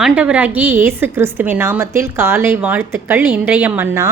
ஆண்டவராகிய இயேசு கிறிஸ்துவின் நாமத்தில் காலை வாழ்த்துக்கள். இன்றைய மன்னா,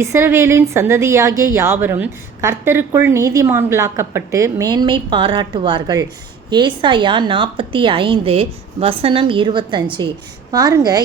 இஸ்ரவேலின் சந்ததியாகிய யாவரும் கர்த்தருக்குள் நீதிமான்களாக்கப்பட்டு மேன்மை பாராட்டுவார்கள். ஏசாயா 45 வசனம் 25. பாருங்கள்,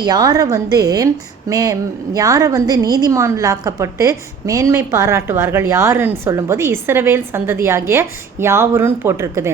யாரை வந்து நீதிமான்களாக்கப்பட்டு மேன்மை பாராட்டுவார்கள் யாருன்னு சொல்லும்போது இஸ்ரவேல் சந்ததியாகிய யாவருன்னு போட்டிருக்குது.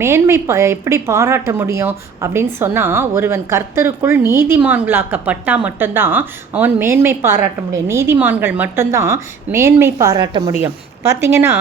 மேன்மை எப்படி பாராட்ட முடியும் அப்படின்னு சொன்னால், ஒருவன் கர்த்தருக்குள் நீதிமான்களாக்கப்பட்டால் மட்டும்தான் அவன் மேன்மை பாராட்ட முடியும். நீதிமான்கள் மட்டும்தான் மேன்மை பாராட்ட முடியும். பார்த்தீங்கன்னா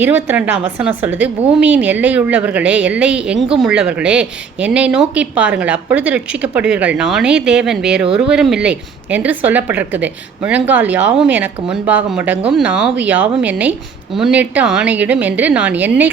22ஆம் வசனம் சொல்லுது, பூமியின் எல்லையுள்ளவர்களே, எல்லை எங்கும் உள்ளவர்களே, என்னை நோக்கி பாருங்கள், அப்பொழுது ரட்சிக்கப்படுவீர்கள். நானே தேவன், வேறு ஒருவரும் இல்லை என்று சொல்லப்பட்டிருக்குது. முழங்கால் யாவும் எனக்கு முன்பாக முடங்கும், நாவு யாவும் என்னை முன்னிட்டு ஆணையிடும் என்று நான் என்னை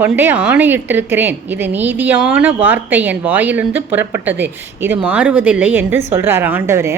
கொண்டே ஆணையிட்டிருக்கிறேன். இது நீதியான வார்த்தை என் வாயிலிருந்து புறப்பட்டது, இது மாறுவதில்லை என்று சொல்கிறார் ஆண்டவர்.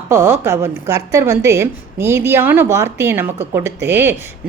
அப்போது கர்த்தர் நீதியான வார்த்தையை நமக்கு கொடுத்து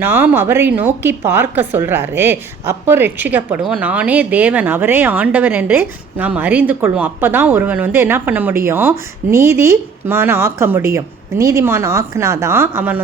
நாம் அவரை நோக்கி பார்க்க சொல்கிறாரு. அப்போ ரட்சிக்கப்படுவோம். நானே தேவன், அவரே ஆண்டவர் என்று நாம் அறிந்து கொள்வோம். அப்போ தான் ஒருவன் என்ன பண்ண முடியும்? நீதிமான ஆக்க முடியும். நீதிமான் ஆக்கினாதான் அவன்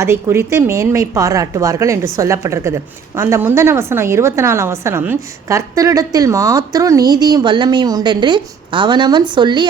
அதை குறித்து மேன்மை பாராட்டுவார்கள் என்று சொல்லப்பட்டிருக்குது. அந்த முந்தின வசனம் 24ஆம் வசனம், கர்த்தரிடத்தில் மாத்திரம் நீதியும் வல்லமையும் உண்டென்று அவனவன் சொல்லி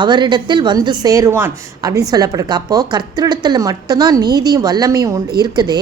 அவரிடத்தில் வந்து சேருவான் அப்படின்னு சொல்லப்பட்டிருக்கு. அப்போது கர்த்தரிடத்தில் மட்டும்தான் நீதியும் வல்லமையும் இருக்குது.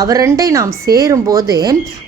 அவரண்டை நாம் சேரும்போது,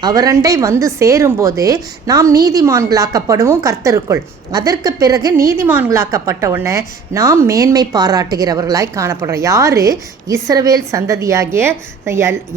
அவரண்டை வந்து சேரும்போது நாம் நீதிமான்களாக்கப்படுவோம் கர்த்தருக்குள். அதற்கு பிறகு நீதிமான்களாக்கப்பட்ட உடனே நாம் மேன்மை பாராட்டுகிறவர்களாய் காணப்படுறோம். யாரு? இஸ்ரவேல் சந்ததியாகிய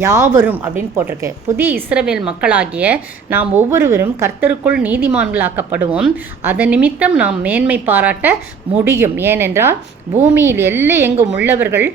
யாவரும் அப்படின்னு போட்டிருக்கு. புதிய இஸ்ரவேல் மக்களாகிய நாம் ஒவ்வொருவரும் கர்த்தருக்குள் நீதிமான்களாக்கப்படுவோம். அதன் நிமித்தம் நாம் மேன்மை பாராட்ட முடியும். ஏனென்றால் பூமியில் எல்லை எங்கும் உள்ளவர்கள்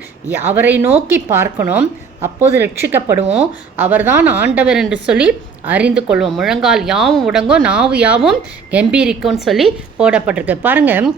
அவரை நோக்கி பார்க்கணும். அப்போது ரட்சிக்கப்படுவோம். அவர்தான் ஆண்டவர் என்று சொல்லி அறிந்து கொள்வோம். முழங்கால் யாவும் உடங்கோ, நாவு யாவும் கம்பீரிக்கும்னு சொல்லி போடப்பட்டிருக்கு. பாருங்கள்,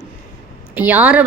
யாரை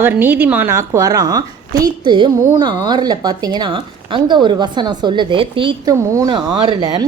அவர் நீதிமான் ஆக்குவாராம். தீத்து 3:6 பார்த்தீங்கன்னா அங்கே ஒரு வசனம் சொல்லுது. தீத்து 3:6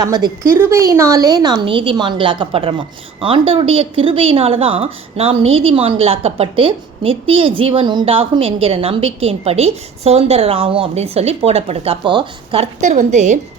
தமது கிருபையினாலே நாம் நீதிமான்களாக்கப்படுறோமோ. ஆண்டவருடைய கிருபையினால தான் நாம் நீதிமான்களாக்கப்பட்டு நித்திய ஜீவன் உண்டாகும் என்கிற நம்பிக்கையின்படி சுதந்திரராகும் அப்படின்னு சொல்லி போடப்பட்டிருக்கு. அப்போது கர்த்தர்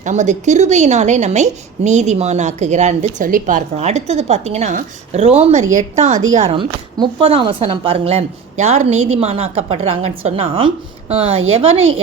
நமது கிருபையினாலே நம்மை நீதிமானாக்குகிறார் என்று சொல்லி பார்க்கணும். அடுத்தது பார்த்திங்கன்னா ரோமர் 8ஆம் அதிகாரம் 30ஆம் வசனம் பாருங்களேன். யார் நீதிமானாக்கப்படுறாங்கன்னு சொன்னால்,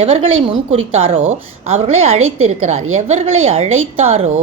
எவர்களை முன்குறித்தாரோ அவர்களை அழைத்திருக்கிறார். எவர்களை அழைத்தாரோ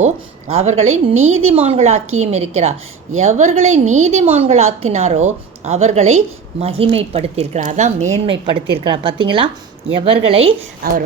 அவர்களை நீதிமான்களாக்கியும் இருக்கிறார். எவர்களை நீதிமான்களாக்கினாரோ அவர்களை மகிமைப்படுத்தியிருக்கிறார். அதான் மேன்மைப்படுத்தியிருக்கிறார். பார்த்தீங்களா? எவர்களை அவர்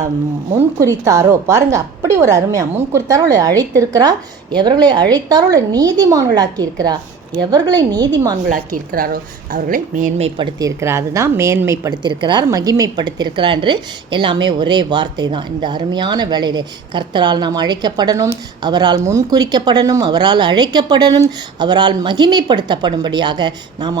முன்குறித்தாரோ, பாருங்கள், அப்படி ஒரு அருமையாக முன்குறித்தாரோ அவளை அழைத்திருக்கிறார். எவர்களை அழைத்தாரோ அவளை நீதிமான்களாக்கி இருக்கிறார். எவர்களை நீதிமான்களாக்கி இருக்கிறாரோ அவர்களை மேன்மைப்படுத்தியிருக்கிறார். அதுதான் மேன்மைப்படுத்தியிருக்கிறார், மகிமைப்படுத்தியிருக்கிறார் என்று எல்லாமே ஒரே வார்த்தை தான். இந்த அருமையான வேளையிலே கர்த்தரால் நாம் அழைக்கப்படணும், அவரால் முன்குறிக்கப்படணும், அவரால் அழைக்கப்படணும், அவரால் மகிமைப்படுத்தப்படும்படியாக நாம்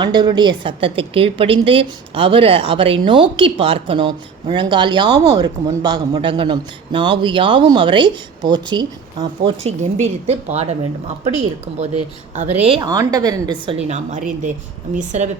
ஆண்டவருடைய சத்தத்தை கீழ்ப்படிந்து அவரை நோக்கி பார்க்கணும். முழங்கால் யாவும் அவருக்கு முன்பாக முடங்கணும். நாவு யாவும் அவரை போற்றி கம்பீரித்து பாட வேண்டும். அப்படி இருக்கும்போது அவரே ஆண்டவர் என்று சொல்லி நாம் அறிந்து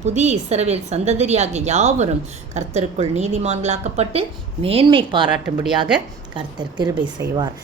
புதிய இஸ்ரவேல் சந்ததியாகிய யாவரும் கர்த்தருக்குள் நீதிமான்களாக்கப்பட்டு மேன்மை பாராட்டும்படியாக கர்த்தர் கிருபை செய்வார்.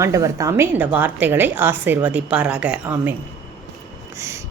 ஆண்டவர் தாமே இந்த வார்த்தைகளை ஆசீர்வதிப்பாராக. ஆமென்.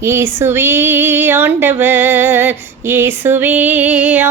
இயேசுவே ஆண்டவர், இயேசுவே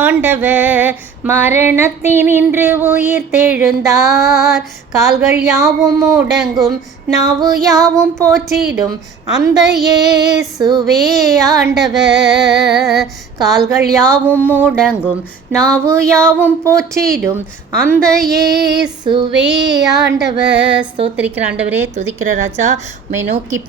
ஆண்டவர், மரணத்தினின்று உயிர் தெழுந்தார். கால்கள் யாவும் முடங்கும், நாவு யாவும் போற்றிடும் அந்த இயேசுவே ஆண்டவர். கால்கள் யாவும் முடங்கும், நாவு யாவும் போற்றிடும் அந்த இயேசுவே ஆண்டவர். ஸ்தோத்திரிக்கிற ஆண்டவரே, துதிக்கிற ராஜா, உம்மை நோக்கி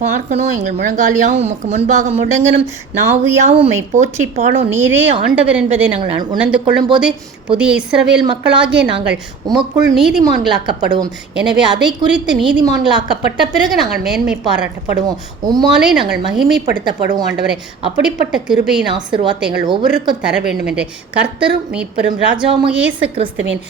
பார்க்கணும். எங்கள் முழங்கால் யாவும் உமக்கு முன்பாக முடங்கணும், நாவு யாவும் உம்மை போற்றி பாடும். நீரே ஆண்டவர் என்பதை நாங்கள் உணர்ந்து கொள்ளும்போது புதிய இஸ்ரவேல் மக்களாகிய நாங்கள் உமக்குள் நீதிமான்களாக்கப்படுவோம். எனவே அதை குறித்து நீதிமான்களாக்கப்பட்ட பிறகு நாங்கள் மேன்மை பாராட்டப்படுவோம். உம்மாலே நாங்கள் மகிமைப்படுத்தப்படுவோம். ஆண்டவரே, அப்படிப்பட்ட கிருபையின் ஆசீர்வாதத்தை எங்கள் ஒவ்வொருக்கும் தர வேண்டும் என்று கர்த்தரும் மீட்பரும் ராஜாவுமாகிய இயேசு கிறிஸ்துவின்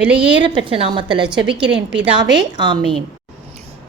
விலையேற பெற்ற நாமத்தில் ஜெபிக்கிறேன் பிதாவே. ஆமீன்.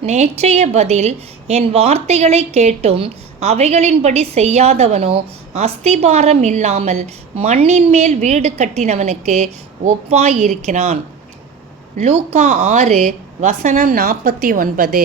நேற்றைய பதில், என் வார்த்தைகளை கேட்டும் அவைகளின்படி செய்யாதவனோ அஸ்திபாரம் இல்லாமல் மண்ணின் மேல் வீடு கட்டினவனுக்கு ஒப்பாயிருக்கிறான். லூக்கா 6:49.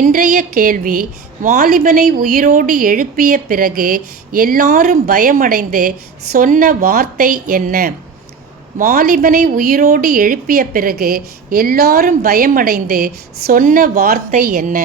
இன்றைய கேள்வி: வாலிபனை உயிரோடு எழுப்பிய பிறகு எல்லாரும் பயமடைந்து சொன்ன வார்த்தை என்ன? வாலிபனை உயிரோடு எழுப்பிய பிறகு எல்லாரும் பயமடைந்து சொன்ன வார்த்தை என்ன?